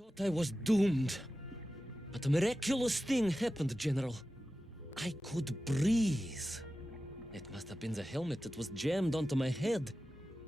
thought I was doomed. But a miraculous thing happened, General. I could breathe. It must have been the helmet that was jammed onto my head.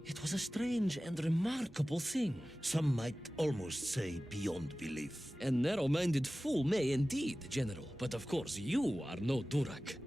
It was a strange and remarkable thing. Some might almost say beyond belief. A narrow-minded fool may indeed, General. But of course, you are no Durak.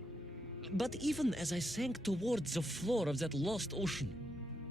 But even as I sank towards the floor of that lost ocean,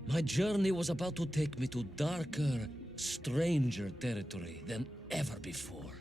my journey was about to take me to darker, stranger territory than ever before.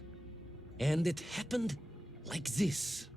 And it happened like this.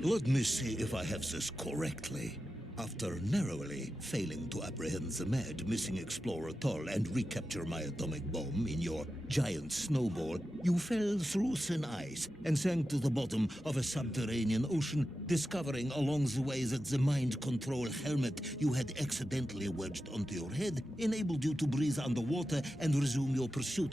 Let me see if I have this correctly. A After narrowly failing to apprehend the mad missing explorer Toll and recapture my atomic bomb in your giant snowball, you fell through thin ice and sank to the bottom of a subterranean ocean, discovering along the way that the mind control helmet you had accidentally wedged onto your head enabled you to breathe underwater and resume your pursuit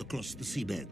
across the seabed.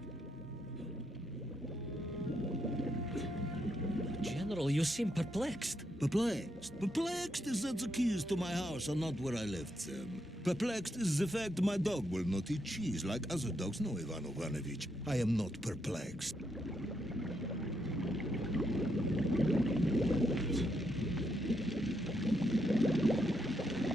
General, you seem perplexed. Perplexed? Perplexed is that the keys to my house are not where I left them. Perplexed is the fact my dog will not eat cheese like other dogs. No, Ivan Ivanovich, I am not perplexed.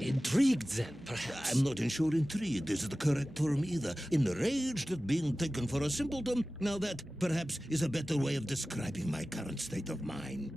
Intrigued then, perhaps? I'm not sure intrigued is the correct term either. Enraged at being taken for a simpleton. Now that, perhaps, is a better way of describing my current state of mind.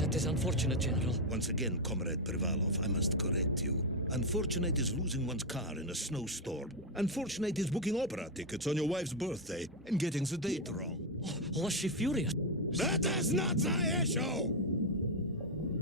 That is unfortunate, General. Once again, Comrade Privalov, I must correct you. Unfortunate is losing one's car in a snowstorm. Unfortunate is booking opera tickets on your wife's birthday and getting the date wrong. Oh, was she furious? That is not the issue!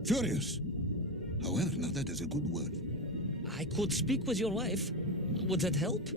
Furious. However, now that is a good word. I could speak with your wife. Would that help?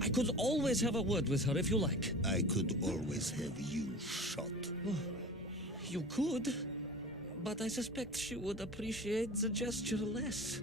I could always have a word with her if you like. I could always have you shot. You could, but I suspect she would appreciate the gesture less.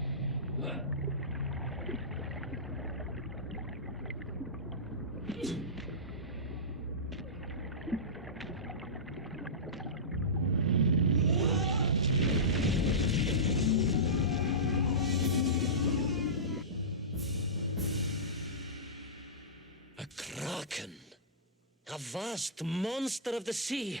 A vast monster of the sea.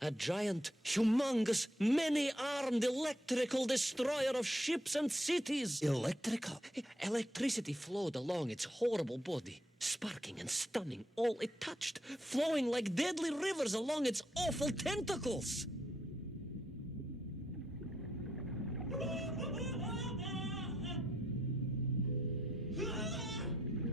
A giant, humongous, many-armed electrical destroyer of ships and cities. Electrical? Electricity flowed along its horrible body, sparking and stunning all it touched, flowing like deadly rivers along its awful tentacles.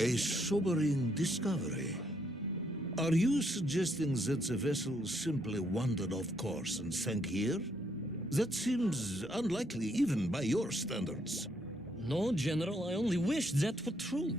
A sobering discovery. Are you suggesting that the vessel simply wandered off course and sank here? That seems unlikely even by your standards. No, General, I only wished that were true.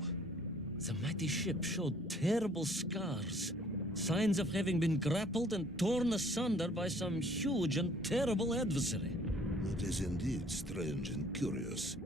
The mighty ship showed terrible scars, signs of having been grappled and torn asunder by some huge and terrible adversary. That is indeed strange and curious.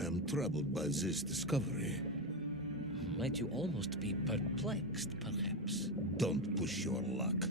I am troubled by this discovery. Might you almost be perplexed, perhaps? Don't push your luck.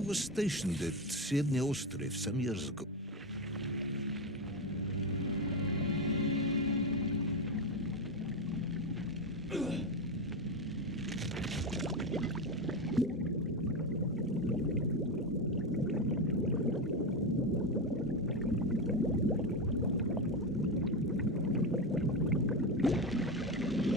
was stationed at Sydney Ostrov some years ago.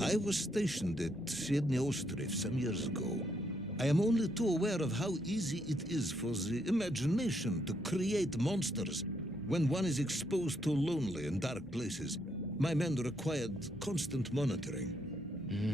I was stationed at Sydney Ostrov some years ago. I am only too aware of how easy it is for the imagination to create monsters when one is exposed to lonely and dark places. My men required constant monitoring.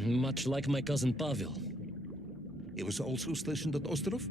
Much like my cousin Pavel. He was also stationed at Ostrov?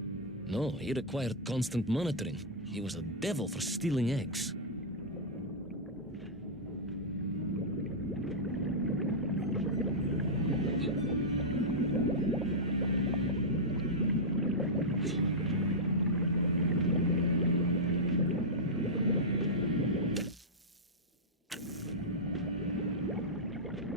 No, he required constant monitoring. He was a devil for stealing eggs.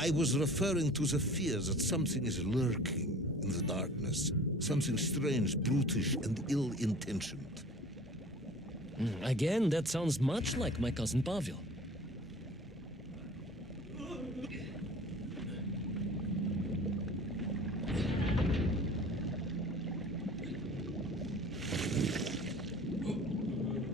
I was referring to the fear that something is lurking in the darkness. Something strange, brutish, and ill-intentioned. Again, that sounds much like my cousin Pavel.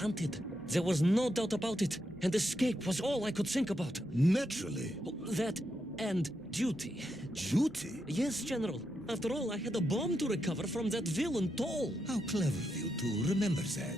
Hunted. There was no doubt about it, and escape was all I could think about. Naturally. That and duty. Duty? Yes, General. After all, I had a bomb to recover from that villain Toll. How clever of you to remember that.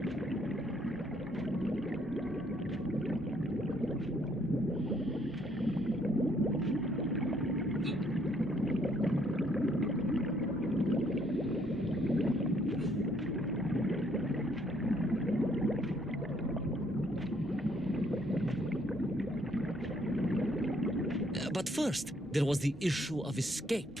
But first, there was the issue of escape.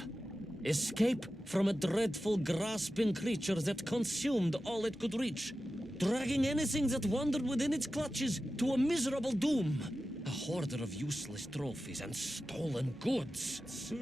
Escape from a dreadful, grasping creature that consumed all it could reach, dragging anything that wandered within its clutches to a miserable doom. A hoarder of useless trophies and stolen goods.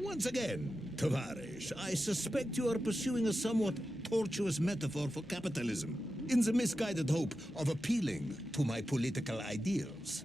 Once again, Tavares, I suspect you are pursuing a somewhat tortuous metaphor for capitalism, in the misguided hope of appealing to my political ideals.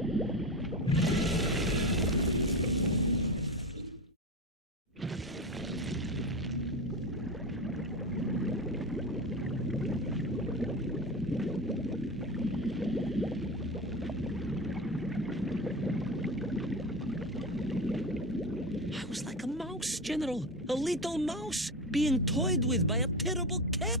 I was like a mouse, General. A little mouse being toyed with by a terrible cat.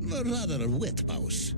Rather a wet mouse.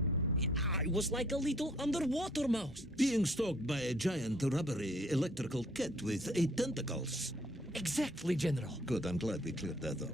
I was like a little underwater mouse. Being stalked by a giant rubbery electrical cat with 8 tentacles. Exactly, General. Good, I'm glad we cleared that up.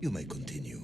You may continue.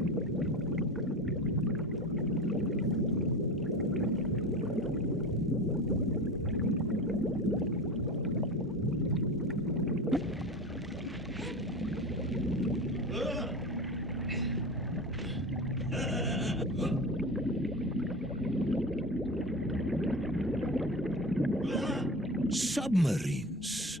Submarines.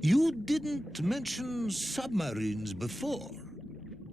You didn't mention submarines before.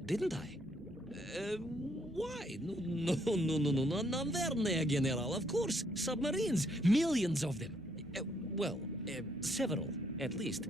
Didn't I? Why? No, Naverne, General. Of course, submarines. Millions of them. Several, at least.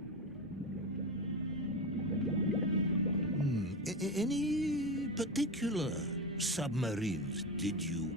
Any particular submarines? Did you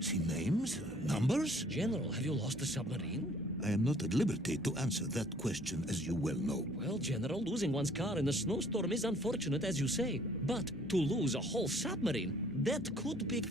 see names, numbers? General, have you lost a submarine? I am not at liberty to answer that question, as you well know. Well, General, losing one's car in a snowstorm is unfortunate, as you say. But to lose a whole submarine, that could be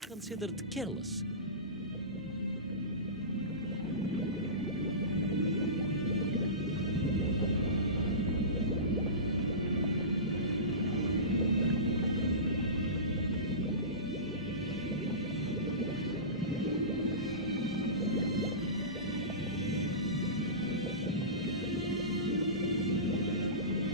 considered careless.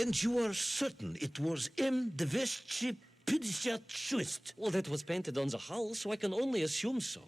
And you are certain it was M. Deveschi Pidishat. Well, that was painted on the hull, so I can only assume so.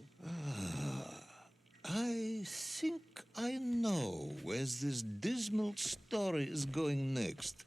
I think I know where this dismal story is going next.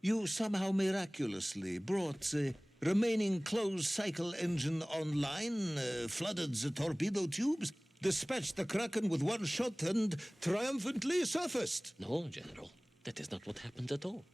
You somehow miraculously brought the remaining closed cycle engine online, flooded the torpedo tubes, dispatched the Kraken with one shot, and triumphantly surfaced. No, General. That is not what happened at all.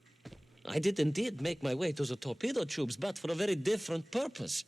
I did indeed make my way to the torpedo tubes, but for a very different purpose.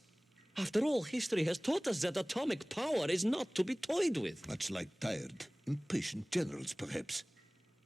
After all, history has taught us that atomic power is not to be toyed with. Much like tired, impatient generals, perhaps.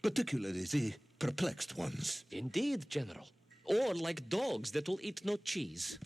Particularly the perplexed ones. Indeed, General. Or like dogs that will eat no cheese.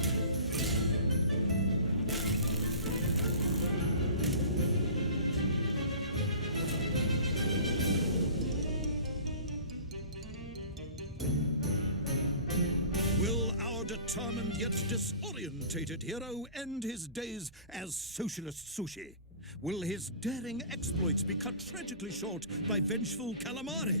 determined yet disorientated hero end his days as socialist sushi? Will his daring exploits be cut tragically short by vengeful calamari?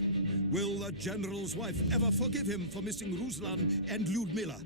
Will the general's wife ever forgive him for missing Ruslan and Lyudmila?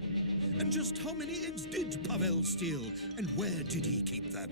And just how many eggs did Pavel steal, and where did he keep them?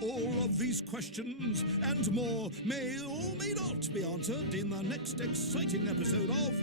All of these questions and more may or may not be answered in the next exciting episode of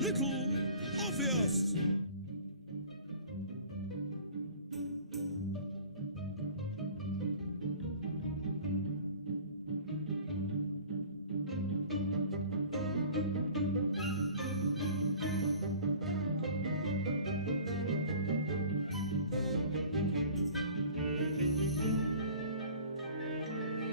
Little Orpheus!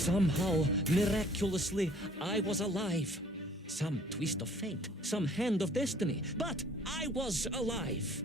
Somehow, miraculously, I was alive. Some twist of fate, some hand of destiny, but I was alive.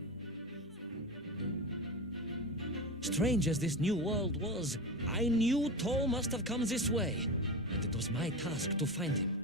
Strange as this new world was, I knew Toll must have come this way, and it was my task to find him.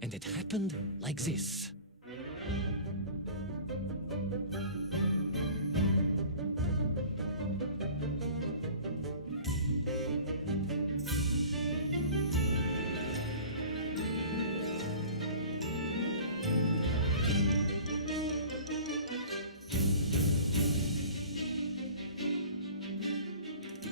And it happened like this.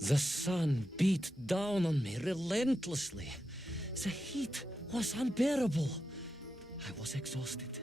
The sun beat down on me relentlessly. The heat was unbearable. I was exhausted.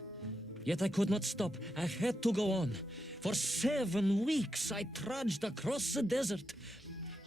Yet I could not stop. I had to go on. For 7 weeks I trudged across the desert.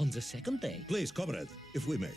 On the second day... Please, comrade, if we may.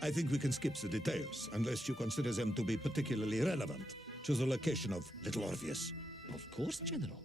I think we can skip the details, unless you consider them to be particularly relevant to the location of Little Orpheus. Of course, General.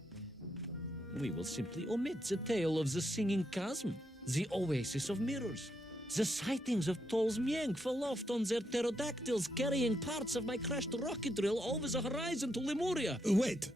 We will simply omit the tale of the singing chasm, the oasis of mirrors, the sightings of Toll's Mienk aloft on their pterodactyls carrying parts of my crashed rocket drill over the horizon to Lemuria. Wait,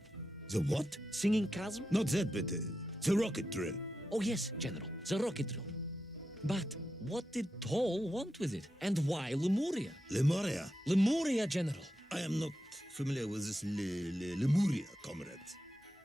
the what? Singing chasm? Not that, but the rocket drill. Oh yes, General, the rocket drill. But what did Toll want with it, and why Lemuria? Lemuria? Lemuria, General. I am not familiar with this Lemuria, comrade.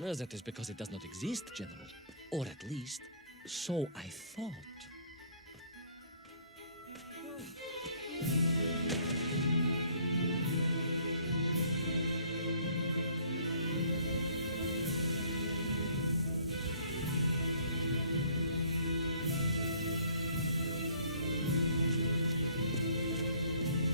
Well, that is because it does not exist, General. Or at least, so I thought.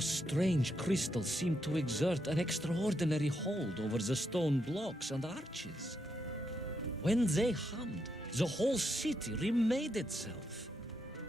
Strange crystals seem to exert an extraordinary hold over the stone blocks and arches. When they hummed, the whole city remade itself.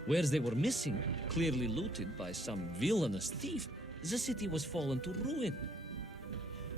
Where they were missing, clearly looted by some villainous thief, the city was fallen to ruin.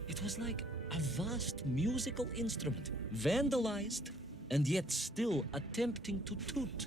It was like a vast musical instrument, vandalized, and yet still attempting to toot.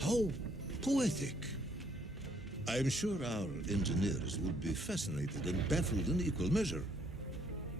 How poetic. I'm sure our engineers would be fascinated and baffled in equal measure.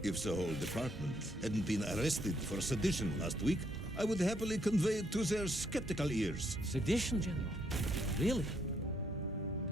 If the whole department hadn't been arrested for sedition last week, I would happily convey it to their skeptical ears. Sedition, General? Really?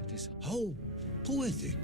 That is... How poetic.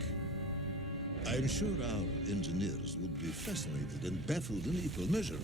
I'm sure our engineers would be fascinated and baffled in equal measure.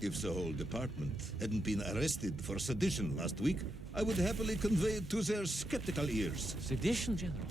If the whole department hadn't been arrested for sedition last week, I would happily convey it to their skeptical ears. Sedition, General?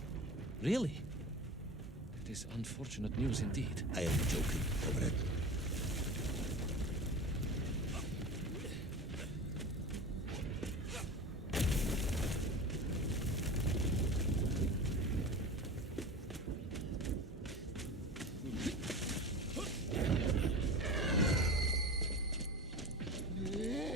Really? That is unfortunate news indeed. I am joking, comrade.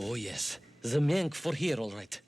Oh, yes. The Mank were here, all right.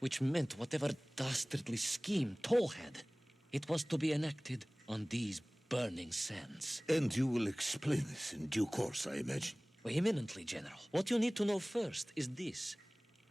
Which meant whatever dastardly scheme Toll had, it was to be enacted on these burning sands. And you will explain this in due course, I imagine. Eminently, General. What you need to know first is this.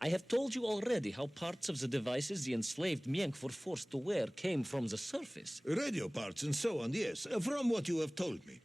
I have told you already how parts of the devices the enslaved Mienk were forced to wear came from the surface. Radio parts and so on, yes, from what you have told me.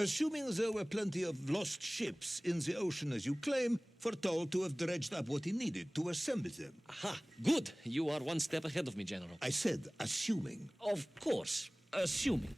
Assuming there were plenty of lost ships in the ocean as you claim, for Toll to have dredged up what he needed to assemble them. Aha, good. You are one step ahead of me, General. I said assuming. Of course, assuming.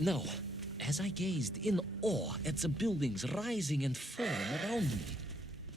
Now, as I gazed in awe at the buildings rising and falling around me,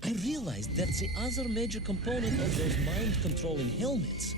I realized that the other major component of those mind-controlling helmets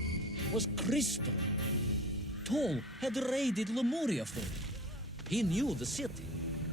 was crystal. Toll had raided Lemuria for me. He knew the city.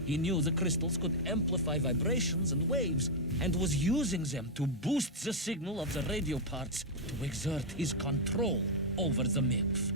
He knew the crystals could amplify vibrations and waves, and was using them to boost the signal of the radio parts to exert his control over the nymph.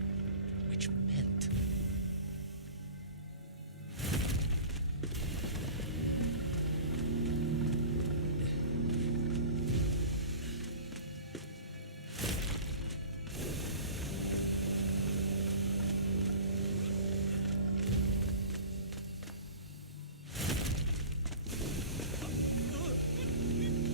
Which meant...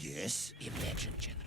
Yes? Imagine, General,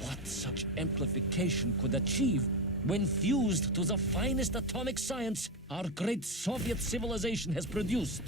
what such amplification could achieve when fused to the finest atomic science our great Soviet civilization has produced.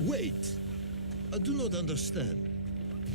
Wait! I do not understand.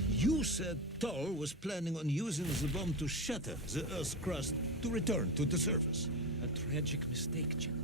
You said Thor was planning on using the bomb to shatter the Earth's crust to return to the surface. A tragic mistake, General.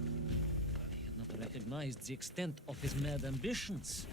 I had not recognized the extent of his mad ambitions.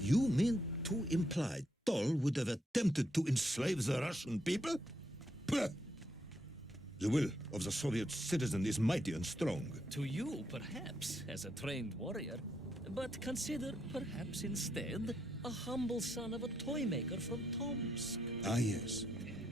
You mean to imply Thor would have attempted to enslave the Russian people? Pah! The will of the Soviet citizen is mighty and strong. To you, perhaps, as a trained warrior, but consider, perhaps instead, a humble son of a toy maker from Tomsk. Ah, yes.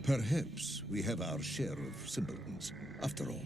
Perhaps we have our share of simpletons, after all.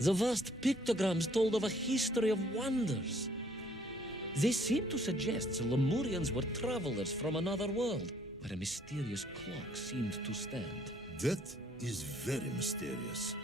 The vast pictograms told of a history of wonders. They seem to suggest the Lemurians were travelers from another world, where a mysterious clock seemed to stand. That is very mysterious.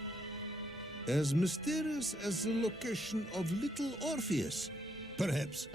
As mysterious as the location of Little Orpheus, perhaps.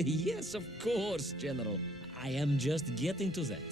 Yes, of course, General. I am just getting to that.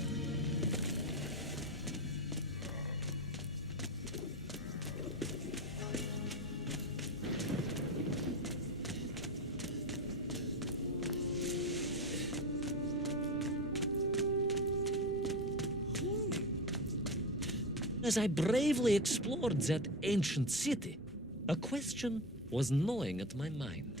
As I bravely explored that ancient city, a question was gnawing at my mind.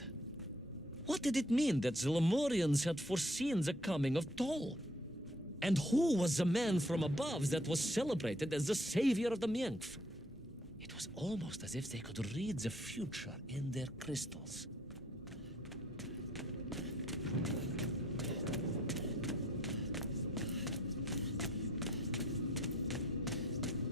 What did it mean that the Lemurians had foreseen the coming of Tol? And who was the man from above that was celebrated as the savior of the Miengf? It was almost as if they could read the future in their crystals.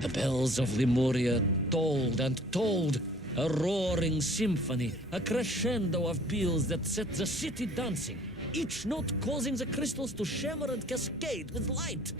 The bells of Lemuria tolled and tolled, a roaring symphony, a crescendo of peals that set the city dancing, each note causing the crystals to shimmer and cascade with light.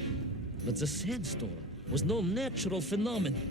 But the sandstorm was no natural phenomenon,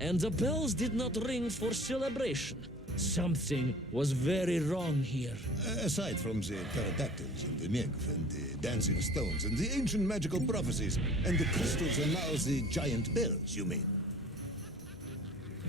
and the bells did not ring for celebration. Something was very wrong here. Aside from the pterodactyls and the Miengf and the dancing stones and the ancient magical prophecies and the crystals and now the giant bells, you mean?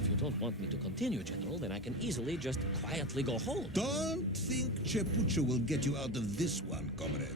If you don't want me to continue, General, then I can easily just quietly go home. Don't think Chepucho will get you out of this one, comrade.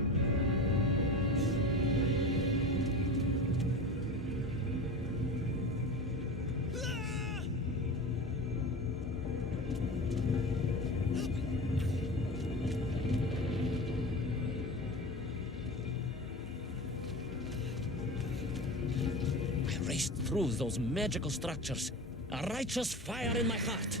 through those magical structures, a righteous fire in my heart.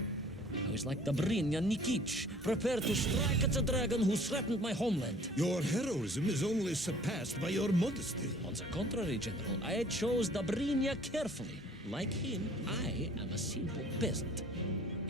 I was like Dobrynya Nikitch, prepared to strike at the dragon who threatened my homeland. Your heroism is only surpassed by your modesty. On the contrary, General, I chose Dobrynya carefully. Like him, I am a simple peasant.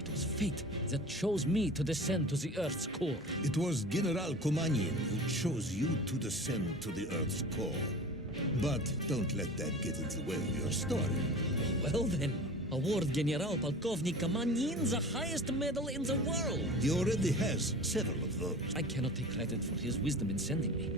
It was fate that chose me to descend to the Earth's core. It was General Komanin who chose you to descend to the Earth's core. But don't let that get in the way of your story. Well then, award General Polkovnik Kamanin the highest medal in the world. He already has several of those. I cannot take credit for his wisdom in sending me.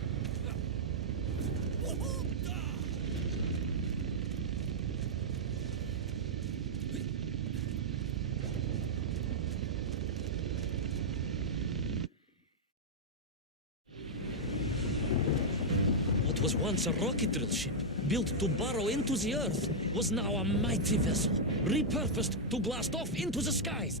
What was once a rocket drill ship, built to burrow into the Earth, was now a mighty vessel, repurposed to blast off into the skies.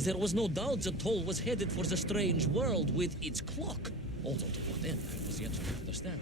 There was no doubt the toll was headed for the strange world with its clock, although to what end I was yet to understand.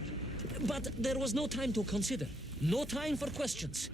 But there was no time to consider, no time for questions.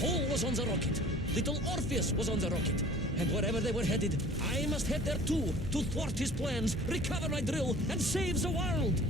Paul was on the rocket. Little Orpheus was on the rocket. And wherever they were headed, I must head there too, to thwart his plans, recover my drill, and save the world!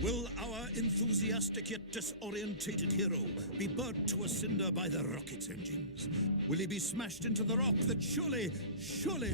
Will our enthusiastic yet disorientated hero be burnt to a cinder by the rocket's engines? Will he be smashed into the rock that surely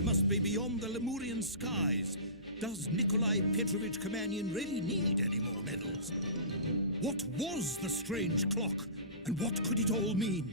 must be beyond the Lemurian skies? Does Nikolai Petrovich Kamanyan really need any more medals? What was the strange clock, and what could it all mean?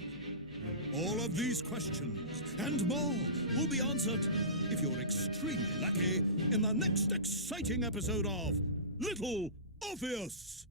All of these questions and more will be answered if you're extremely lucky in the next exciting episode of Little Orpheus.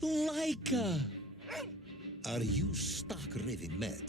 Laika! Are you stark raving mad?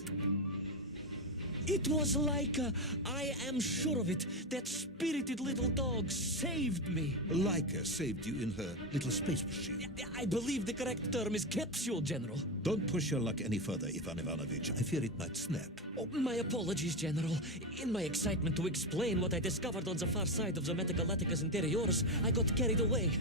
It was Laika. I am sure of it. That spirited little dog saved me. Laika saved you in her little space machine. I believe the correct term is capsule, General. Don't push your luck any further, Ivan Ivanovich. I fear it might snap. Oh, my apologies, General. In my excitement to explain what I discovered on the far side of the Metagalacticus Interiores, I got carried away.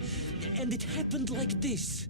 And it happened like this.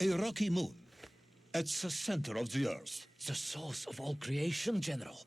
A rocky moon at the center of the earth. The source of all creation, General.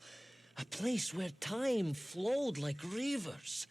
A place where time flowed like rivers,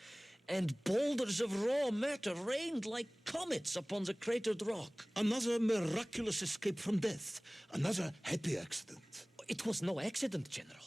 and boulders of raw matter rained like comets upon the cratered rock. Another miraculous escape from death. Another happy accident. It was no accident, General.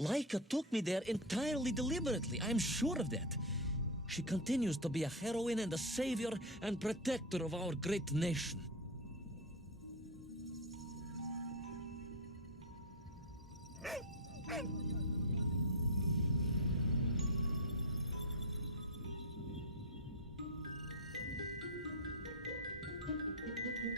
Laika took me there entirely deliberately. I'm sure of that. She continues to be a heroine and a savior and protector of our great nation.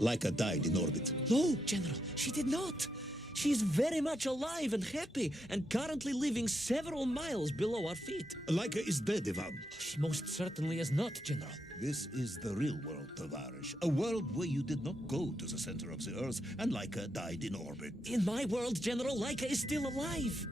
Laika died in orbit. No, General, she did not. She is very much alive and happy and currently living several miles below our feet. Laika is dead, Ivan. She most certainly is not, General. This is the real world, Tavarish. A world where you did not go to the center of the Earth and Laika died in orbit. In my world, General, Laika is still alive.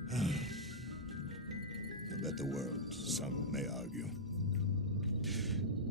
A better world, some may argue.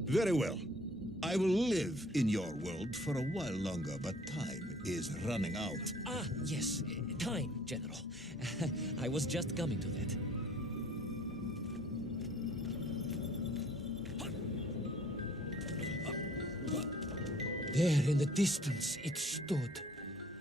Very well. I will live in your world for a while longer, but time is running out. Ah, yes, time, General. I was just coming to that. There in the distance it stood,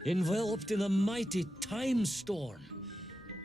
enveloped in a mighty time storm.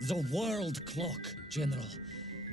The world clock, General.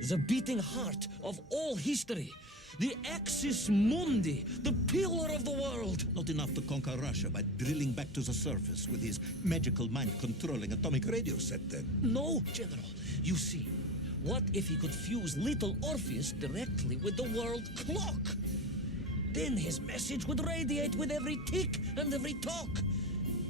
The beating heart of all history. The axis mundi, the pillar of the world. Not enough to conquer Russia by drilling back to the surface with his magical mind-controlling atomic radio set, then. No, General. You see, what if he could fuse little Orpheus directly with the world clock? Then his message would radiate with every tick and every talk.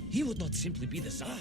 He would not simply be the Tsar.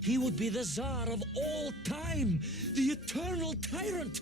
He would be the Tsar of all time, the eternal tyrant.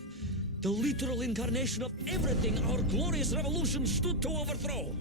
The literal incarnation of everything our glorious revolution stood to overthrow.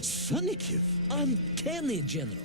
Sonikiv! Uncanny, General.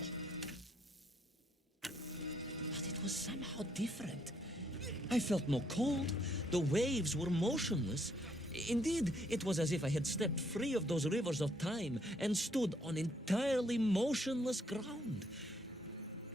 But it was somehow different. I felt no cold. The waves were motionless. Indeed, it was as if I had stepped free of those rivers of time and stood on entirely motionless ground.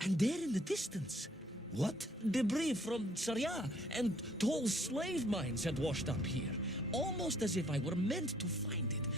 And there in the distance, What? debris from Tsarya and tall slave mines had washed up here, almost as if I were meant to find it.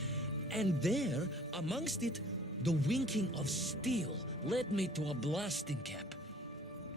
And there, amongst it, the winking of steel led me to a blasting cap,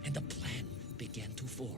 and a plan began to form.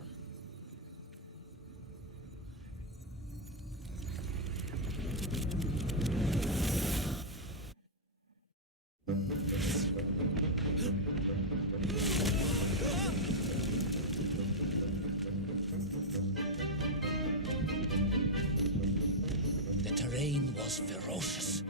The terrain was ferocious.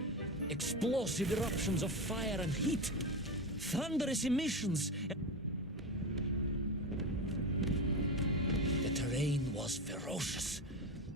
Explosive eruptions of fire and heat. Thunderous emissions. The terrain was ferocious.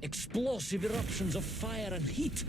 Explosive eruptions of fire and heat.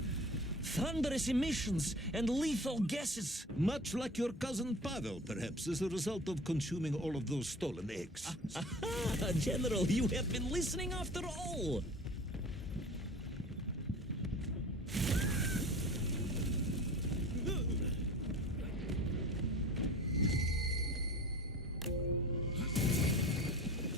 Thunderous emissions and lethal gases. Much like your cousin Pavel, perhaps, as a result of consuming all of those stolen eggs. Aha! General, you have been listening after all!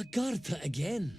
Agartha again.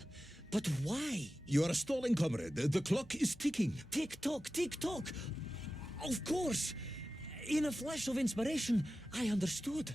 But why? You are stalling, comrade. The clock is ticking. Tick-tock, tick-tock. Of course. In a flash of inspiration, I understood.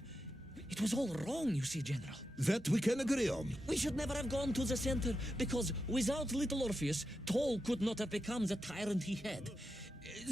It was all wrong, you see, General. That we can agree on. We should never have gone to the center, because without little Orpheus, Toll could not have become the tyrant he had.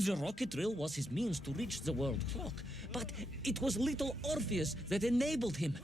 The rocket drill was his means to reach the world clock, but it was little Orpheus that enabled him.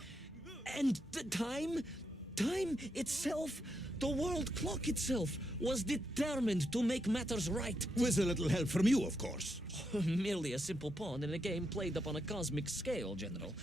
And the time itself, the world clock itself, was determined to make matters right. With a little help from you, of course. Merely a simple pawn in a game played upon a cosmic scale, General.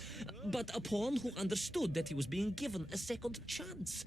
But a pawn who understood that he was being given a second chance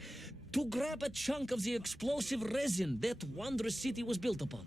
to grab a chunk of the explosive resin that wondrous city was built upon.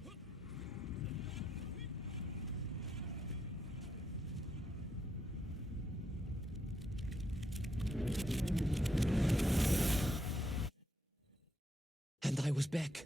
And I was back.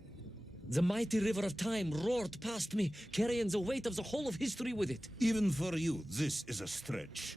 The mighty river of time roared past me, carrying the weight of the whole of history with it. Even for you, this is a stretch.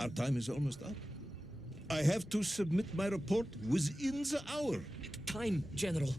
Our time is almost up. I have to submit my report within the hour. Time, General.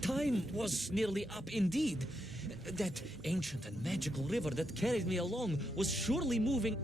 Time was nearly up indeed. That ancient and magical river that carried me along was surely moving.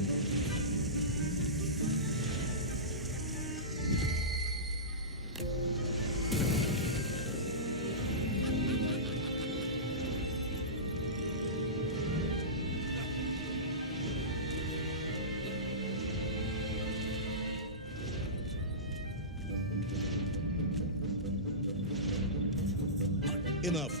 Enough.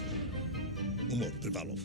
No more, Privalov.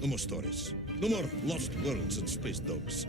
No more stories. No more lost worlds and space dogs.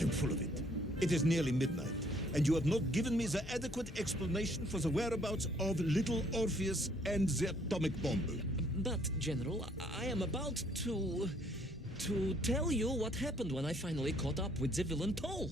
I'm full of it. It is nearly midnight, and you have not given me the adequate explanation for the whereabouts of little Orpheus and the atomic bomb. But, General, I am about to tell you what happened when I finally caught up with the villain Toll.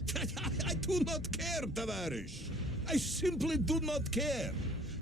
I do not care, Tavarish. I simply do not care.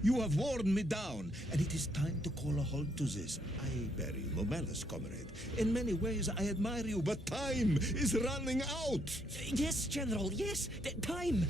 You have worn me down, and it is time to call a halt to this. I bear you no malice, comrade. In many ways, I admire you, but time is running out. Yes, General, yes. Time.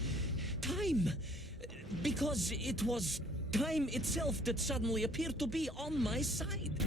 Because it was time itself that suddenly appeared to be on my side.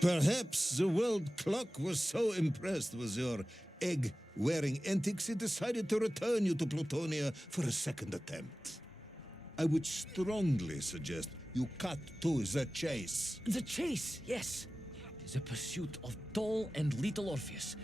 Perhaps the world clock was so impressed with your egg-wearing antics it decided to return you to Plutonia for a second attempt. I would strongly suggest you cut to the chase. The chase, yes. The pursuit of Toll and little Orpheus.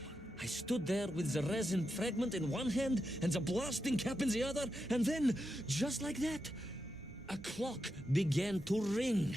I stood there with the resin fragment in one hand and the blasting cap in the other, and then, just like that, a clock began to ring.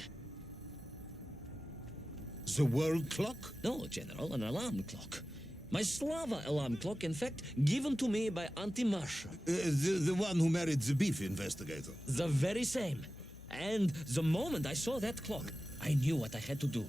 The world clock? No, General, an alarm clock. My Slava alarm clock, in fact, given to me by Auntie Marsha. The one who married the beef investigator. The very same. And the moment I saw that clock, I knew what I had to do.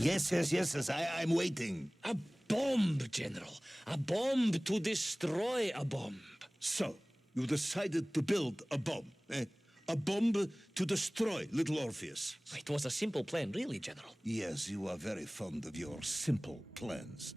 Yes, I'm waiting. A bomb, General. A bomb to destroy a bomb. So, you decided to build a bomb, eh? A bomb to destroy little Orpheus. It was a simple plan, really, General. Yes, you are very fond of your simple plans.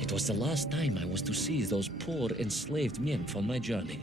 It was the last time I was to see those poor enslaved men on my journey.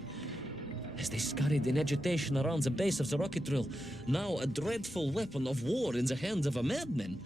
As they scurried in agitation around the base of the rocket drill, now a dreadful weapon of war in the hands of a madman,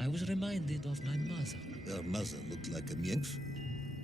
I was reminded of my mother. Your mother looked like a nymph?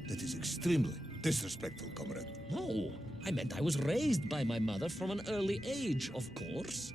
That is extremely disrespectful, comrade. No, I meant I was raised by my mother from an early age, of course.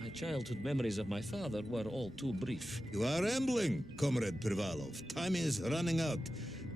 My childhood memories of my father were all too brief. You are rambling, Comrade Privalov. Time is running out.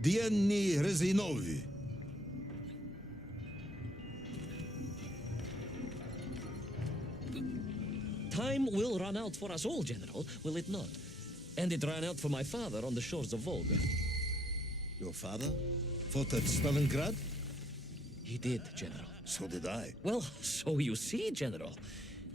Diani Rezinovi. Time will run out for us all, General, will it not? And it ran out for my father on the shores of Volga. Your father fought at Stalingrad? He did, General. So did I. Well, so you see, General.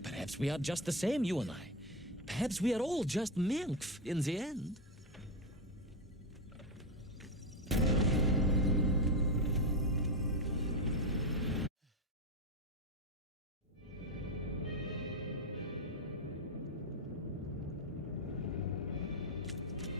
Perhaps we are just the same, you and I. Perhaps we are all just Menkf in the end.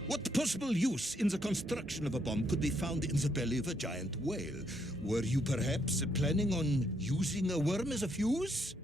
What possible use in the construction of a bomb could be found in the belly of a giant whale? Were you perhaps planning on using a worm as a fuse?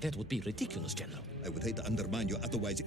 That would be ridiculous, General. I would hate to undermine you otherwise.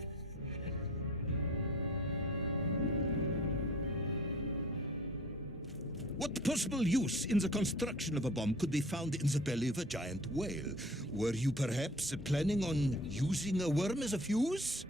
What possible use in the construction of a bomb could be found in the belly of a giant whale? Were you perhaps planning on using a worm as a fuse?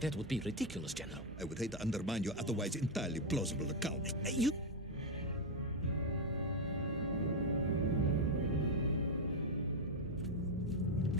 That would be ridiculous, General. I would hate to undermine your otherwise entirely plausible account. You...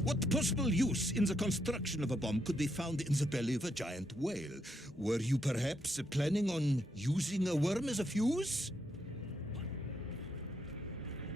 What possible use in the construction of a bomb could be found in the belly of a giant whale? Were you perhaps planning on using a worm as a fuse?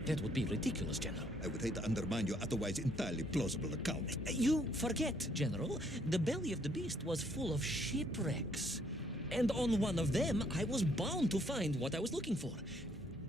That would be ridiculous, General. I would hate to undermine your otherwise entirely plausible account. You forget, General. The belly of the beast was full of shipwrecks. And on one of them, I was bound to find what I was looking for.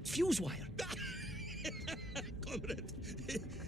Fuse wire. Comrade,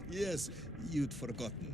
yes, you'd forgotten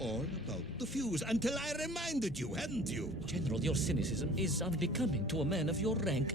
all about the fuse until I reminded you, hadn't you? General, your cynicism is unbecoming to a man of your rank.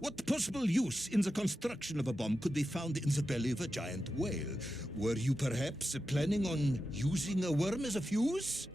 What possible use in the construction of a bomb could be found in the belly of a giant whale? Were you perhaps planning on using a worm as a fuse?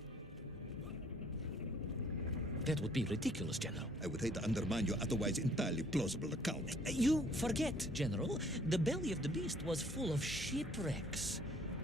That would be ridiculous, General. I would hate to undermine your otherwise entirely plausible account. You forget, General. The belly of the beast was full of shipwrecks.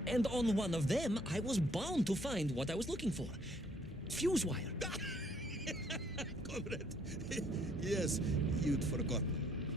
And on one of them, I was bound to find what I was looking for. Fuse wire. Comrade, yes, you'd forgotten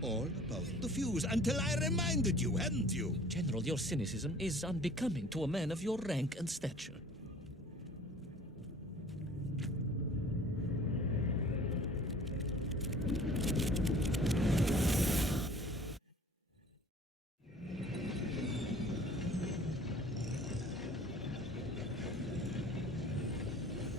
all about the fuse until I reminded you, hadn't you? General, your cynicism is unbecoming to a man of your rank and stature.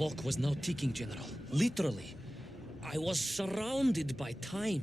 clock was now ticking, General. Literally. I was surrounded by time,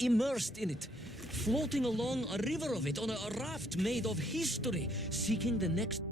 immersed in it, floating along a river of it on a raft made of history, seeking the next.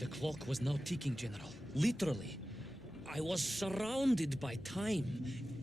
The clock was now ticking, General. Literally. I was surrounded by time,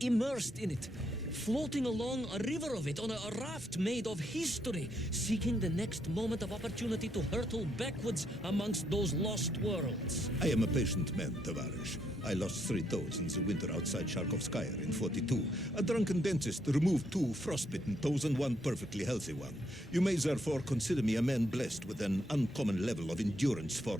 immersed in it, floating along a river of it on a raft made of history, seeking the next moment of opportunity to hurtle backwards amongst those lost worlds. I am a patient man, Tavarish. I lost 3 toes in the winter outside Sharkovskaya in 42. A drunken dentist removed 2 frostbitten toes and 1 perfectly healthy one. You may therefore consider me a man blessed with an uncommon level of endurance for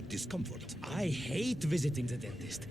discomfort. I hate visiting the dentist.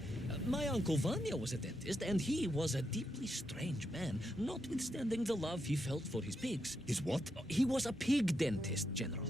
My uncle Vanya was a dentist, and he was a deeply strange man, notwithstanding the love he felt for his pigs. Is what? He was a pig dentist, General.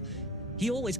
He always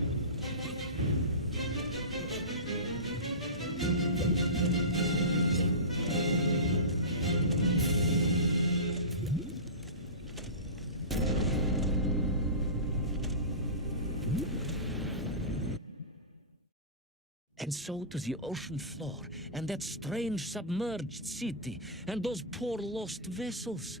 And so to the ocean floor, and that strange submerged city, and those poor lost vessels.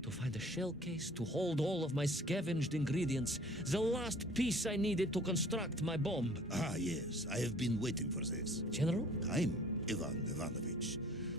To find a shell case to hold all of my scavenged ingredients, the last piece I needed to construct my bomb. Ah, yes, I have been waiting for this. General? I'm Ivan Ivanovich.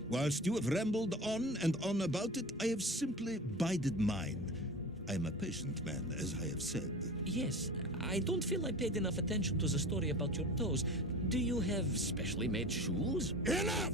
Whilst you have rambled on and on about it, I have simply bided mine. I am a patient man, as I have said. Yes, I don't feel I paid enough attention to the story about your toes. Do you have specially made shoes? Enough!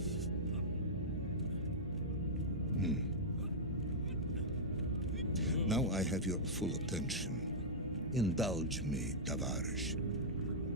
Now I have your full attention. Indulge me, Tavarish.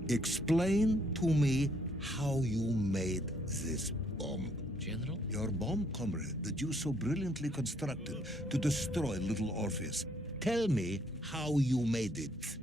Explain to me how you made this bomb. General? Your bomb, comrade, that you so brilliantly constructed to destroy little Orpheus. Tell me how you made it.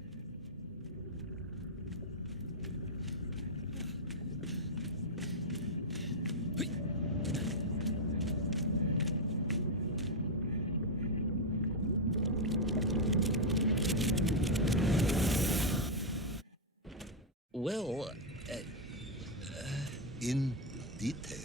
Well, In detail.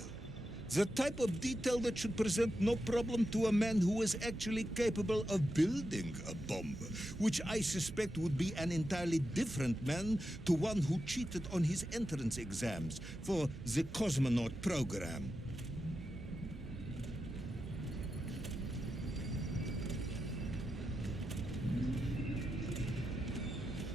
The type of detail that should present no problem to a man who is actually capable of building a bomb, which I suspect would be an entirely different man to one who cheated on his entrance exams for the cosmonaut program.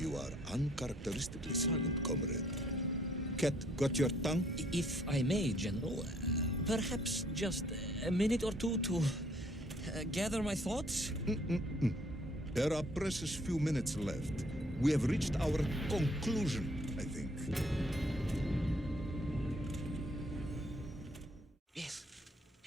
You are uncharacteristically silent, comrade. Cat, got your tongue? if I may, General, perhaps just a minute or two to gather my thoughts? There are precious few minutes left. We have reached our conclusion, I think.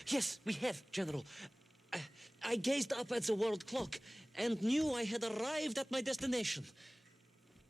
Yes, we have, General. I gazed up at the world clock and knew I had arrived at my destination.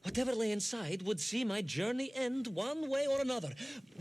Whatever lay inside would see my journey end one way or another.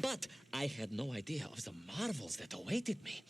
But I had no idea of the marvels that awaited me.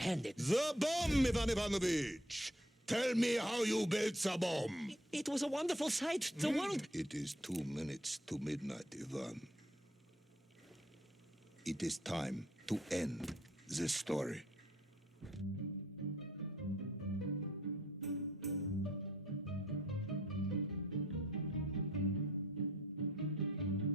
And The bomb, Ivan Ivanovich! Tell me how you built the bomb! it was a wonderful sight. The world... It is 2 minutes to midnight, Ivan. It is time to end this story.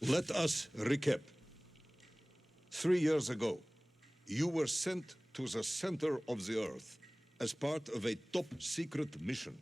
Let us recap. 3 years ago, you were sent to the center of the Earth as part of a top-secret mission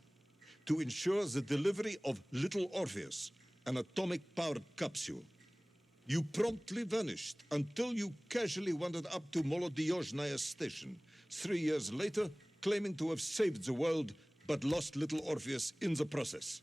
to ensure the delivery of Little Orpheus, an atomic-powered capsule. You promptly vanished until you casually wandered up to Molodiyozhnaya station 3 years later, claiming to have saved the world but lost Little Orpheus in the process.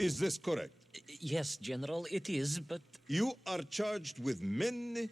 Is this correct? Yes, General, it is, but... You are charged with many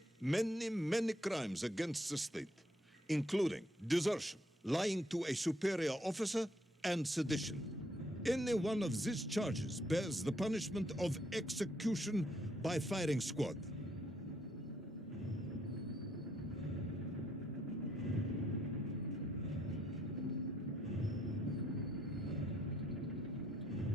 crimes against the state, including desertion, lying to a superior officer, and sedition. Any one of these charges bears the punishment of execution by firing squad.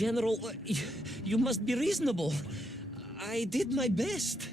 General, you must be reasonable. I did my best.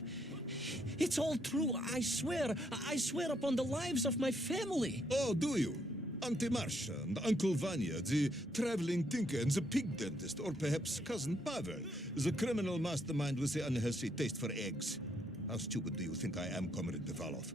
It's all true, I swear. I swear upon the lives of my family. Oh, do you? Auntie Marcia and Uncle Vanya, the traveling tinker and the pig dentist, or perhaps Cousin Pavel, the criminal mastermind with the unhealthy taste for eggs. How stupid do you think I am, Comrade Devalov?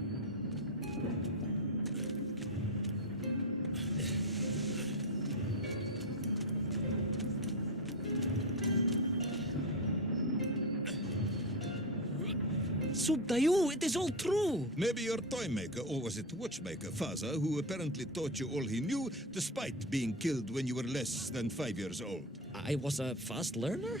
Subdayu, it is all true. Maybe your toy maker, or was it watchmaker, Faza, who apparently taught you all he knew, despite being killed when you were less than 5 years old. I was a fast learner?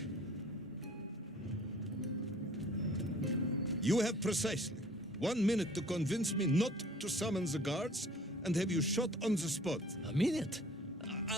You have precisely 1 minute to convince me not to summon the guards, and have you shot on the spot. A minute?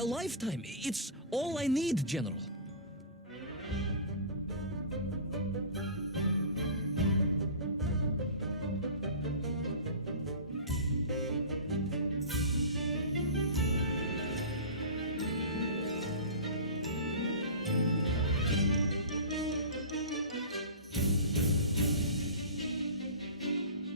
A lifetime. It's all I need, General.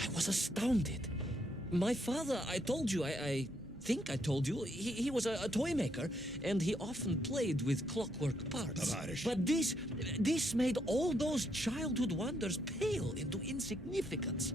I was astounded. My father, I told you, I think I told you, he was a toy maker, and he often played with clockwork parts. Tavarish. But this made all those childhood wonders pale into insignificance.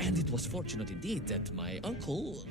And it was fortunate indeed that my uncle...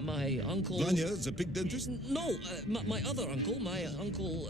Vanya, the pig dentist? No, my other uncle,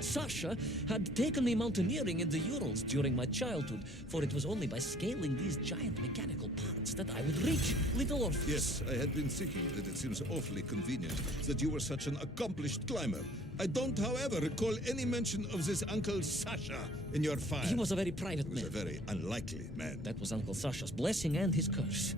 Sasha, had taken me mountaineering in the Urals during my childhood, for it was only by scaling these giant mechanical parts that I would reach Little Orpheus. Yes, I had been thinking that it seems awfully convenient that you were such an accomplished climber. I don't, however, recall any mention of this Uncle Sasha in your file. He was a very private He was man. a very unlikely man. That was Uncle Sasha's blessing and his curse.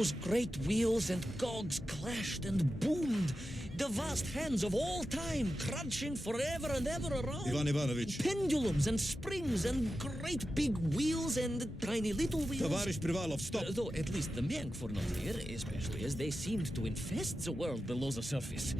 those great wheels and cogs clashed and boomed. The vast hands of all time crunching forever and ever around. Ivan Ivanovich. Pendulums and springs and great big wheels and tiny little wheels. Tavarish Privalov, stop. Though at least the Myank were not here, especially as they seemed to infest the world below the surface.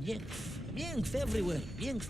Myank everywhere. Myank.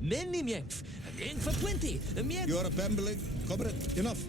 Many Myank. Myank for plenty. Myank. You are bambling. Comrade, enough.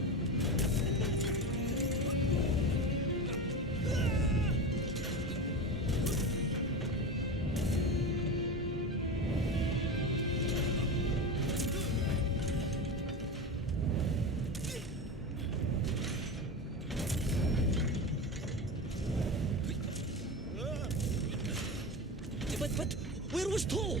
But where was Toll?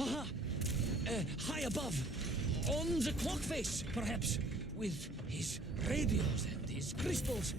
Aha! High above. On the clock face, perhaps. With his radios and his crystals.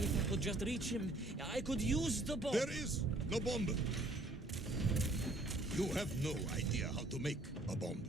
If I could just reach him, I could use the bomb. There is no bomb. You have no idea how to make a bomb.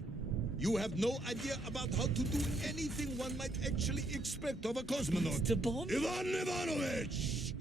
You have no idea about how to do anything one might actually expect of a cosmonaut. The bomb? Ivan Ivanovich!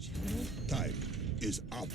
Time is up.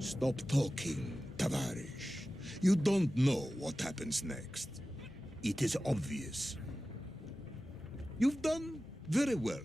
Stop talking, Tavarish. You don't know what happens next. It is obvious. You've done very well.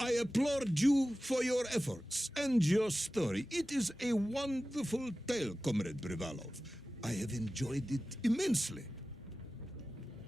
I applaud you for your efforts and your story. It is a wonderful tale, Comrade Privalov. I have enjoyed it immensely.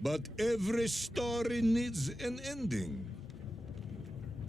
But every story needs an ending.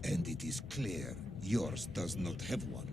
And it is clear yours does not have one.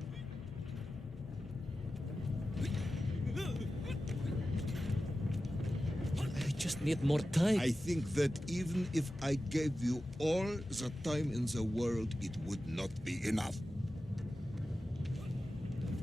I just need more time. I think that even if I gave you all the time in the world, it would not be enough.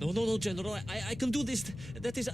No, General. I can do this. That is,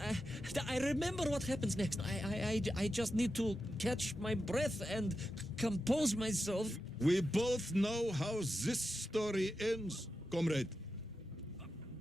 I remember what happens next. I just need to catch my breath and compose myself. We both know how this story ends, comrade.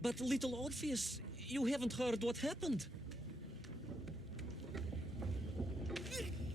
But little Orpheus, you haven't heard what happened.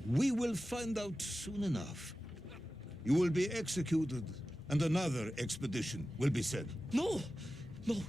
We will find out soon enough. You will be executed, and another expedition will be sent. No,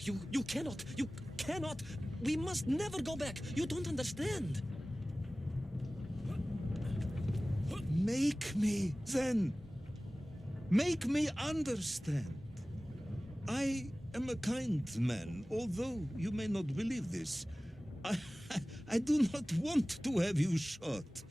you cannot. You cannot. We must never go back. You don't understand. Make me, then. Make me understand. I am a kind man, although you may not believe this. I, I do not want to have you shot.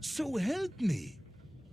So help me.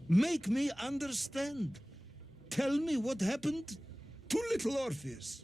Make me understand. Tell me what happened to little Orpheus.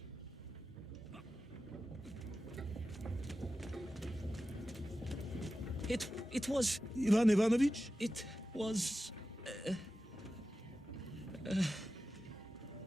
It was... Ivan Ivanovich? It was...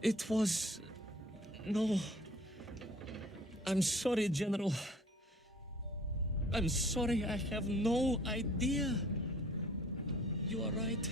it was... No. I'm sorry, General. I'm sorry, I have no idea. You are right.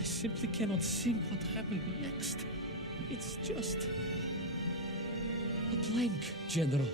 I simply cannot think what happened next. It's just... a blank, General.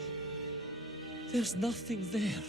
There's nothing there.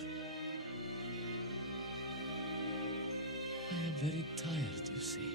I am very tired, you see.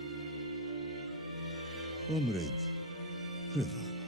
Comrade Rivanov.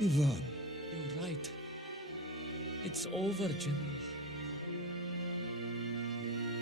Ivan. You're right. It's over, General.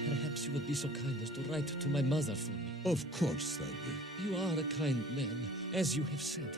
Perhaps you would be so kind as to write to my mother for me. Of course I will. You are a kind man, as you have said.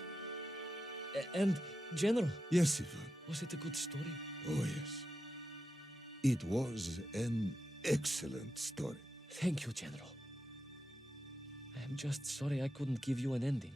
And, General, Yes, Ivan. was it a good story? Oh, yes. It was an excellent story. Thank you, General. I am just sorry I couldn't give you an ending.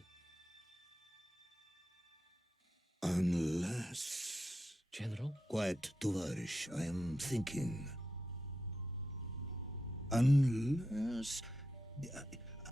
Unless... General? Quiet, Tovarish. I am thinking. Unless...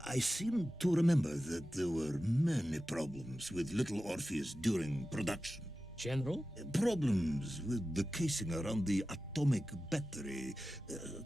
I seem to remember that there were many problems with little Orpheus during production. General? Problems with the casing around the atomic battery.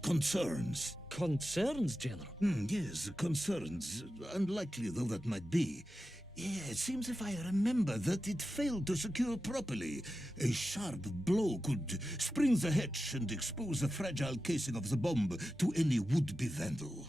Concerns. Concerns, General? Yes, concerns. Unlikely though that might be. Yeah, it seems if I remember that it failed to secure properly. A sharp blow could spring the hatch and expose the fragile casing of the bomb to any would-be vandal.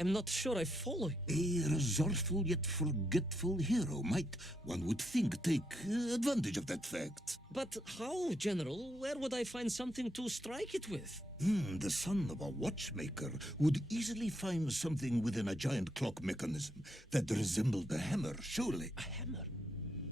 I'm not sure I follow. A resourceful yet forgetful hero might, one would think, take advantage of that fact. But how, General? Where would I find something to strike it with? The son of a watchmaker would easily find something within a giant clock mechanism that resembled a hammer, surely. A hammer?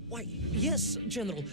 Why, yes, General.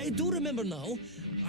I do remember now.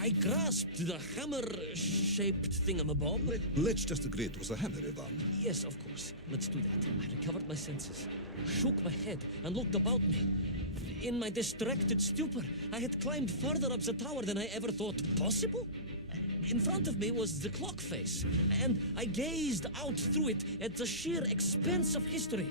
I grasped the hammer-shaped thingamabob. Let's just agree it was a hammer, Ivan. Yes, of course. Let's do that. I recovered my senses, shook my head, and looked about me. In my distracted stupor, I had climbed further up the tower than I ever thought possible. In front of me was the clock face, and I gazed out through it at the sheer expanse of history.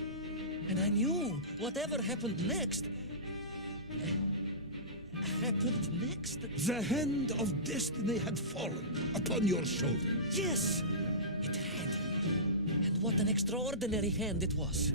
And I knew whatever happened next... happened next? The hand of destiny had fallen upon your shoulder. Yes, it had. And what an extraordinary hand it was.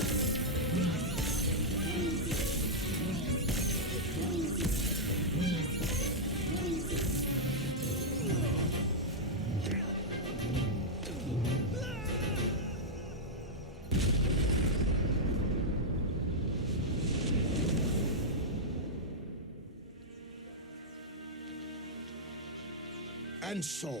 And so,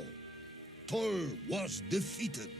Tol was defeated.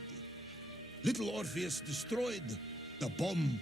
Little Orpheus destroyed, the bomb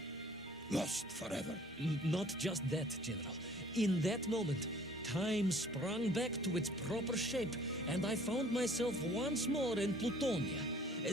lost forever. Not just that, General. In that moment, time sprung back to its proper shape, and I found myself once more in Plutonia,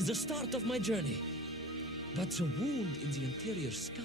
the start of my journey. But the wound in the interior sky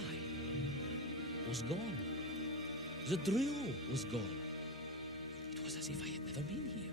was gone. The drill was gone. It was as if I had never been here.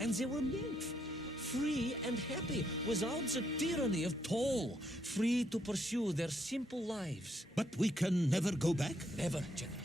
And they were nymph, free and happy, without the tyranny of Tol, free to pursue their simple lives. But we can never go back? Never, General.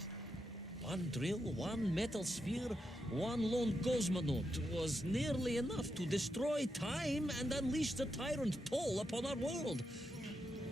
One drill, one metal sphere, one lone cosmonaut was nearly enough to destroy time and unleash the tyrant Tol upon our world.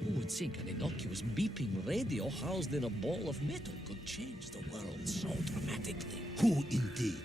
Who would think an innocuous beeping radio housed in a ball of metal could change the world so dramatically? Who indeed?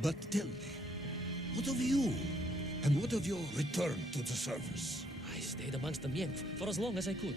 But tell me, what of you? And what of your return to the surface? I stayed amongst the Mienf for as long as I could.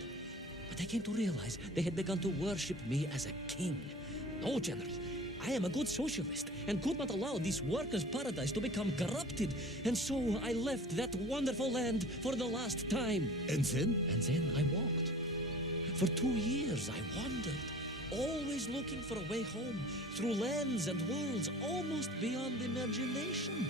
But I came to realize they had begun to worship me as a king. No, General. I am a good socialist and could not allow this workers' paradise to become corrupted. And so I left that wonderful land for the last time. And then? And then I walked. For 2 years I wandered, always looking for a way home, through lands and worlds almost beyond imagination.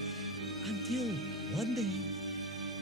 Until one day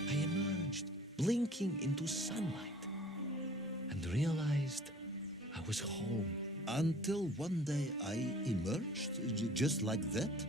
I emerged, blinking into sunlight, and realized I was home. Until one day I emerged, just like that?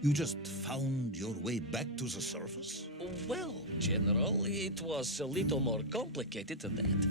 You just found your way back to the surface? Well, General, it was a little more complicated than that.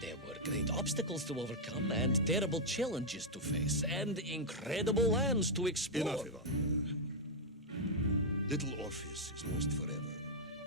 There were great obstacles to overcome and terrible challenges to face and incredible lands to explore. Enough, Ivan. Little Orpheus is lost forever.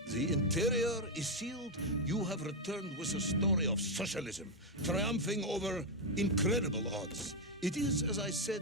The interior is sealed. You have returned with a story of socialism, triumphing over incredible odds. It is, as I said,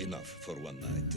enough for one night.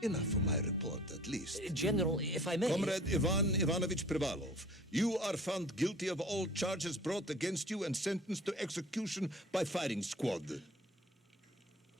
Enough for my report, at least. General, if I may... Comrade Ivan Ivanovich Privalov, you are found guilty of all charges brought against you and sentenced to execution by firing squad.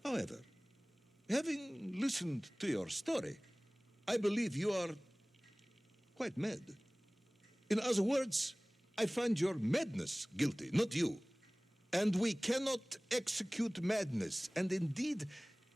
However, having listened to your story, I believe you are quite mad. In other words, I find your madness guilty, not you. And we cannot execute madness. And indeed,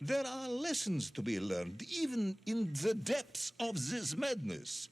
there are lessons to be learned, even in the depths of this madness.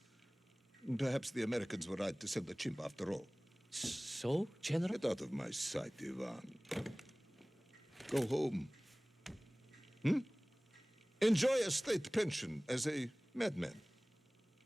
Perhaps the Americans were right to send the chimp after all. So, General? Get out of my sight, Ivan. Go home. Enjoy a state pension as a madman.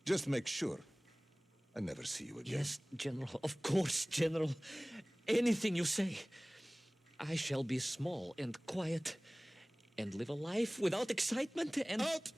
Just make sure I never see you again. Yes, General. Of course, General. Anything you say. I shall be small and quiet and live a life without excitement and... Out!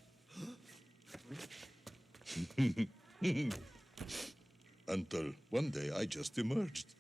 Until one day I just emerged.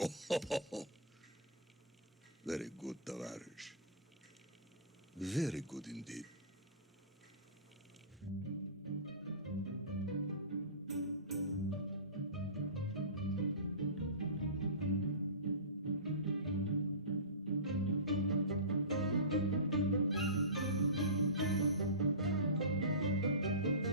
Oh, very good, Tavarish. Very good indeed.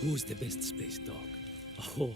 Who's the best space dog? Oh,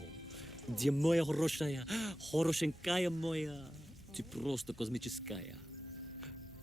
где моя хорошенькая моя, ты просто космическая.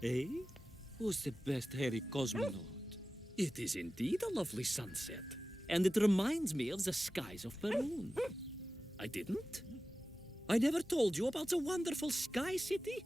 Eh? Who's the best hairy cosmonaut? It is indeed a lovely sunset, and it reminds me of the skies of Peru. I didn't? I never told you about the wonderful Sky City?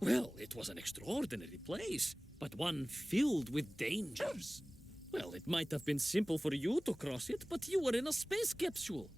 Well, it was an extraordinary place, but one filled with dangers. Well, it might have been simple for you to cross it, but you were in a space capsule.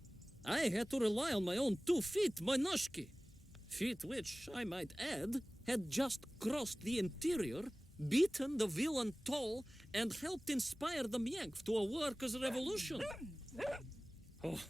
I had to rely on my own 2 feet, my noshki. Feet which, I might add, had just crossed the interior, beaten the villain Toll, and helped inspire the Myank to a workers' revolution. Oh,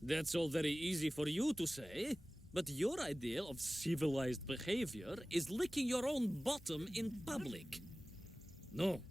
that's all very easy for you to say, but your idea of civilized behavior is licking your own bottom in public. No.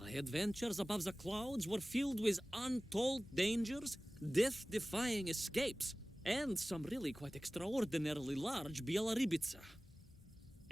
My adventures above the clouds were filled with untold dangers, death-defying escapes, and some really quite extraordinarily large Bielorybitsa.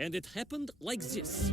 And it happened like this.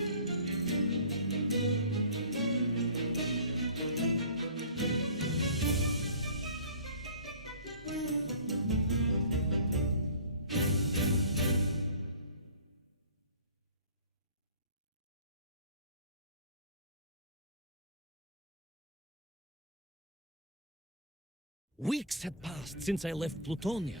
Weeks had passed since I left Plutonia,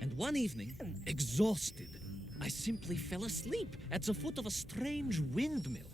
and one evening, exhausted, I simply fell asleep at the foot of a strange windmill.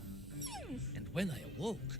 And when I awoke,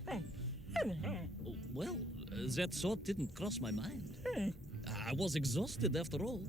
well, that thought didn't cross my mind. I was exhausted after all.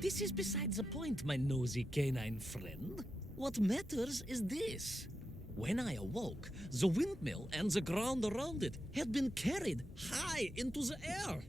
This is beside the point, my nosy canine friend. What matters is this. When I awoke, the windmill and the ground around it had been carried high into the air.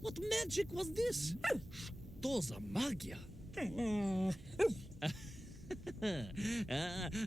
What magic was this? Что за магия?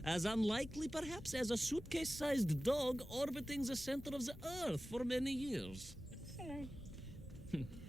As unlikely, perhaps, as a suitcase-sized dog orbiting the center of the Earth for many years.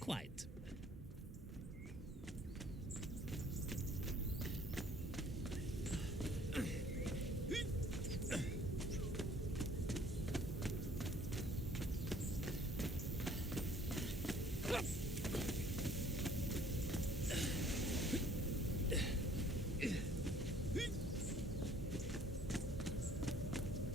Quite.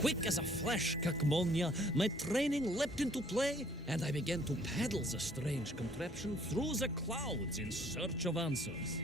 Quick as a flash, Kakmonia, my training leapt into play, and I began to paddle the strange contraption through the clouds in search of answers.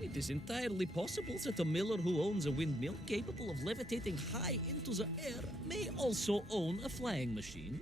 It is entirely possible that a miller who owns a windmill capable of levitating high into the air may also own a flying machine.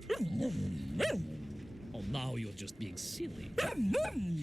Oh, now you're just being silly.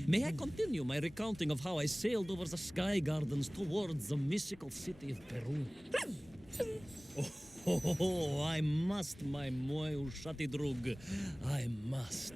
May I continue my recounting of how I sailed over the sky gardens towards the mystical city of Peru? Oh, I must, my moj ušati drug. I must.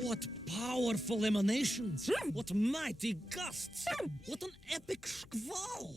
What powerful emanations! What mighty gusts! What an epic squall!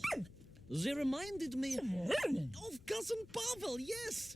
They reminded me of Cousin Pavel, yes!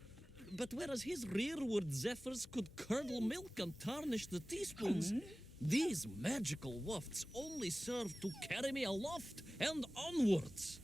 But whereas his rearward zephyrs could curdle milk and tarnish the teaspoons, these magical wafts only serve to carry me aloft and onwards.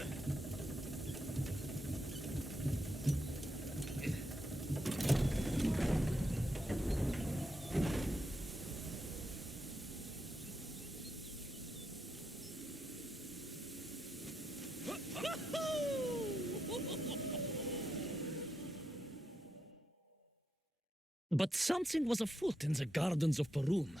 But something was afoot in the gardens of Perun.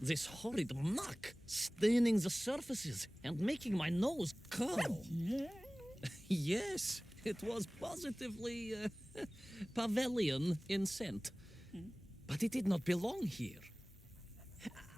This horrid muck staining the surfaces and making my nose curl. Yes, it was positively Pavelian in scent. But it did not belong here.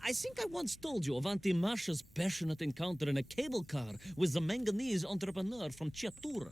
I think I once told you of Auntie Masha's passionate encounter in a cable car with the manganese entrepreneur from Chiatura.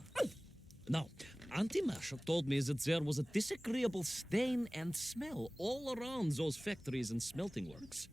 Now, Auntie Masha told me that there was a disagreeable stain and smell all around those factories and smelting works.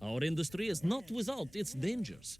Our industry is not without its dangers.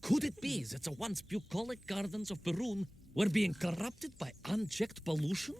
Could it be that the once bucolic gardens of Perun were being corrupted by unchecked pollution?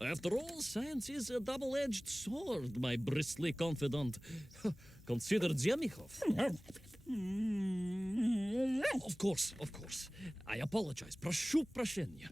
After all, science is a double-edged sword, my bristly confidant. Consider Zemichov. Of course. I apologize. Proшу прощения.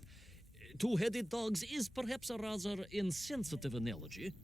Two-headed dogs is perhaps a rather insensitive analogy,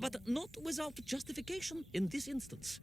but not without justification in this instance.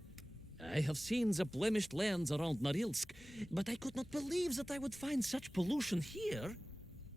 I have seen the blemished lands around Norilsk, but I could not believe that I would find such pollution here.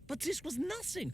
But this was nothing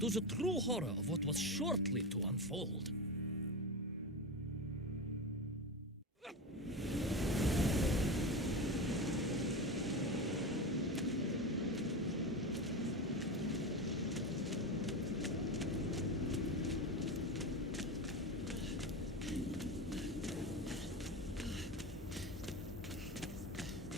to the true horror of what was shortly to unfold.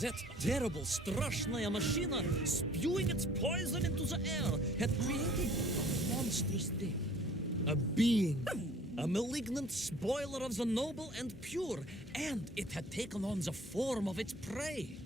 That terrible Strashnaya machina, spewing its poison into the air, had created a monstrous thing. A being. A malignant spoiler of the noble and pure. And it had taken on the form of its prey.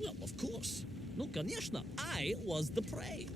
Well, of course. No, конечно, I was the prey.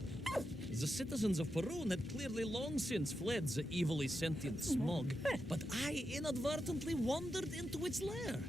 The citizens of Perun had clearly long since fled the evilly sentient smog. But I inadvertently wandered into its lair.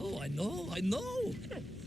Oh, I know.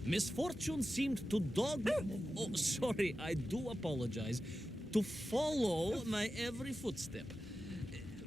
Misfortune seemed to dog... Oh, sorry, I do apologize. to follow my every footstep.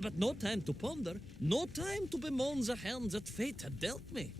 But no time to ponder, no time to bemoan the hand that fate had dealt me.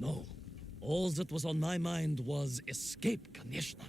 No, all that was on my mind was escape, конечно.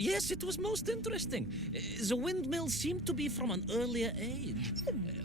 Yes, it was most interesting. The windmill seemed to be from an earlier age.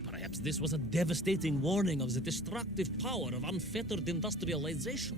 Perhaps this was a devastating warning of the destructive power of unfettered industrialization.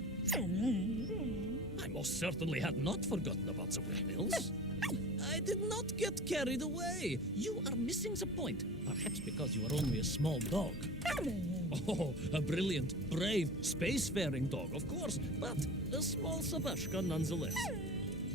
I most certainly had not forgotten about the windmills. I did not get carried away. You are missing the point. Perhaps because you are only a small dog. Oh, a brilliant, brave, spacefaring dog, of course, but a small Sabashka nonetheless.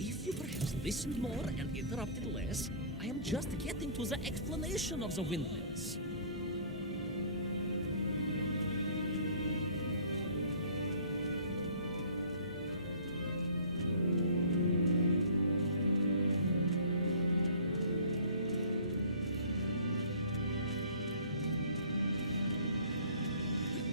If you perhaps listened more and interrupted less, I am just getting to the explanation of the windmills.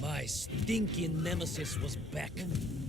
My stinking nemesis was back.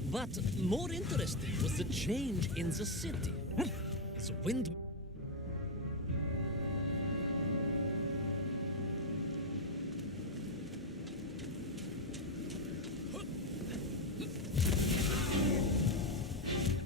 But more interesting was the change in the city. The wind...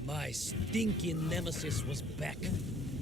My stinking nemesis was back.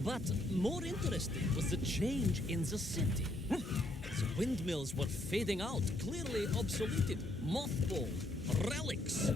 But more interesting was the change in the city. The windmills were fading out, clearly obsoleted, mothballed, relics.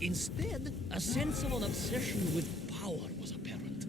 Instead, a sense of an obsession with power was apparent.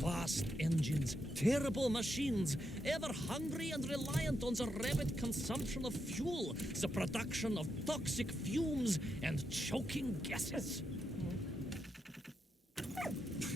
Vast engines, terrible machines, ever hungry and reliant on the rapid consumption of fuel, the production of toxic fumes and choking gases.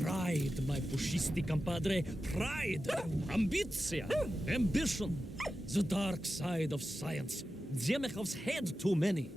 Pride, my pushisti compadre, pride, ambitia, ambition, the dark side of science. Zemechov's had too many.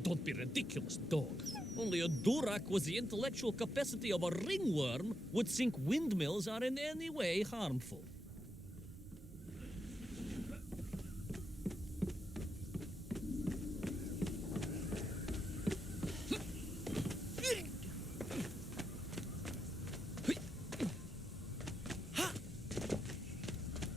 Don't be ridiculous, dog. Only a durak with the intellectual capacity of a ringworm would think windmills are in any way harmful.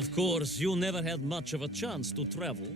Of course, you never had much of a chance to travel.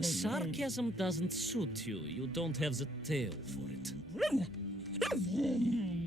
Sarcasm doesn't suit you. You don't have the tail for it.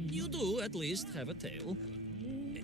You do, at least, have a tail.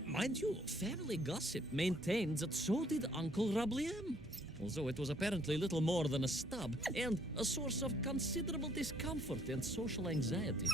Mind you, family gossip maintains that so did Uncle Rabliem, although it was apparently little more than a stub and a source of considerable discomfort and social anxiety.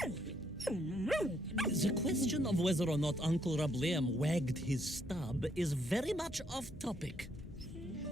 The question of whether or not Uncle Rabliem wagged his stub is very much off topic.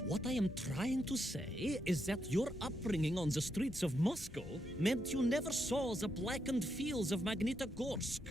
What I am trying to say is that your upbringing on the streets of Moscow meant you never saw the blackened fields of Magnitogorsk.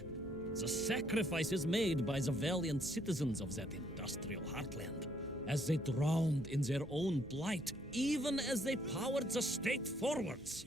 The sacrifices made by the valiant citizens of that industrial heartland, as they drowned in their own blight, even as they powered the state forwards.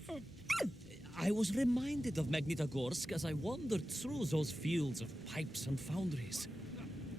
I was reminded of Magnitogorsk as I wandered through those fields of pipes and foundries,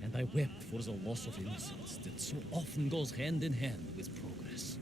and I wept for the loss of innocence that so often goes hand in hand with progress.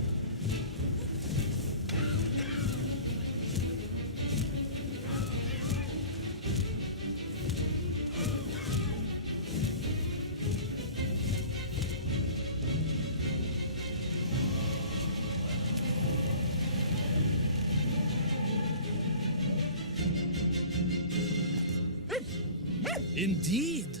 Indeed.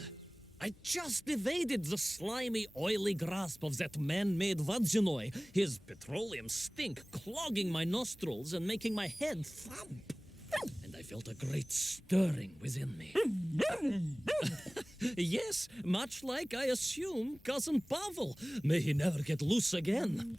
I just evaded the slimy, oily grasp of that man-made Vadzinoy, his petroleum stink clogging my nostrils and making my head thump. And I felt a great stirring within me. Yes, much like I assume Cousin Pavel. May he never get loose again.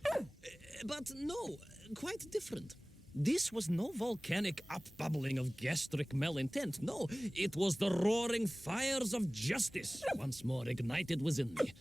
But no, quite different. This was no volcanic upbubbling of gastric malintent. No, it was the roaring fires of justice once more ignited within me.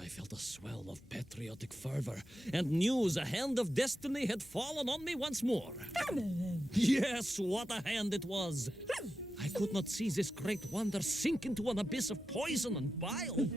I felt a swell of patriotic fervor and knew the hand of destiny had fallen on me once more. Yes, what a hand it was! I could not see this great wonder sink into an abyss of poison and bile.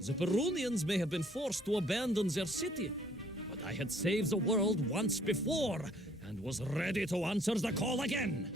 The Perunians may have been forced to abandon their city, but I had saved the world once before and was ready to answer the call again.